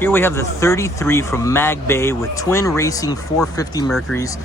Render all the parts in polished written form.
Here we have the 33 from Mag Bay with twin racing 450 Mercuries.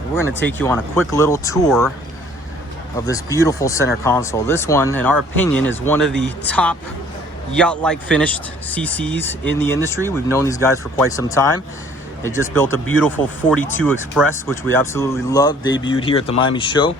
And we're gonna take you on a quick little tour of this beautiful center console. This one, in our opinion, is one of the top yacht-like finished CCs in the industry. We've known these guys for quite some time. They just built a beautiful 42 Express, which we absolutely love, debuted here at the Miami show.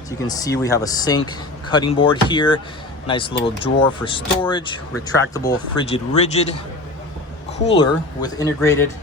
As you can see, we have a sink cutting board here, nice little drawer for storage, retractable frigid rigid, cooler with integrated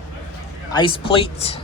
ice plate.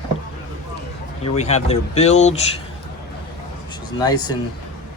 Here we have their bilge, which is nice and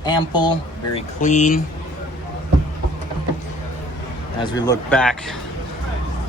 ample, very clean. As we look back,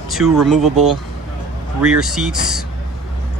2 removable rear seats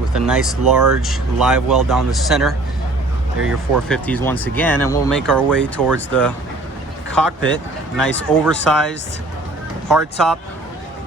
with a nice large live well down the center. There are your 450s once again, and we'll make our way towards the cockpit. Nice oversized hardtop,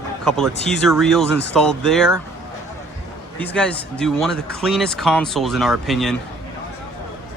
a couple of teaser reels installed there. These guys do one of the cleanest consoles in our opinion,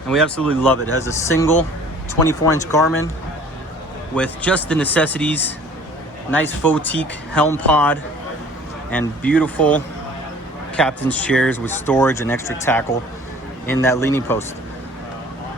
and we absolutely love it. It has a single 24-inch Garmin with just the necessities. Nice Photic Helm pod and beautiful captain's chairs with storage and extra tackle in that leaning post.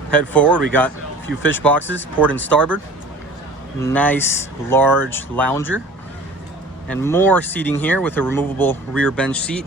Head forward, we got a few fish boxes, port and starboard. Nice large lounger and more seating here with a removable rear bench seat.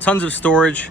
Tons of storage.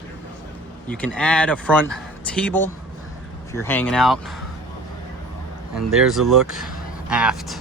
You can add a front table if you're hanging out. And there's a look aft.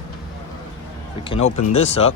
We can open this up,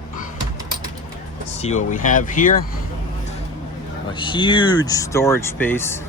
see what we have here. A huge storage space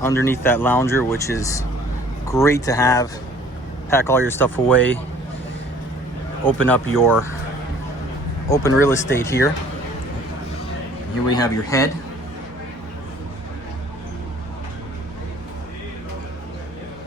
underneath that lounger, which is great to have. Pack all your stuff away. Open up your open real estate here. Here we have your head.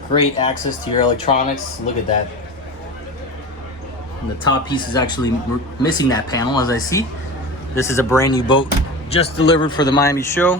Great access to your electronics. Look at that. And the top piece is actually missing that panel, as I see. This is a brand new boat just delivered for the Miami show.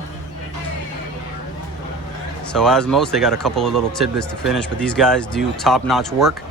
So as most, they got a couple of little tidbits to finish, but these guys do top-notch work.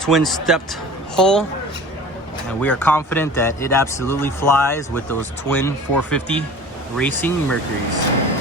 Twin stepped hull, and we are confident that it absolutely flies with those twin 450 racing Mercuries.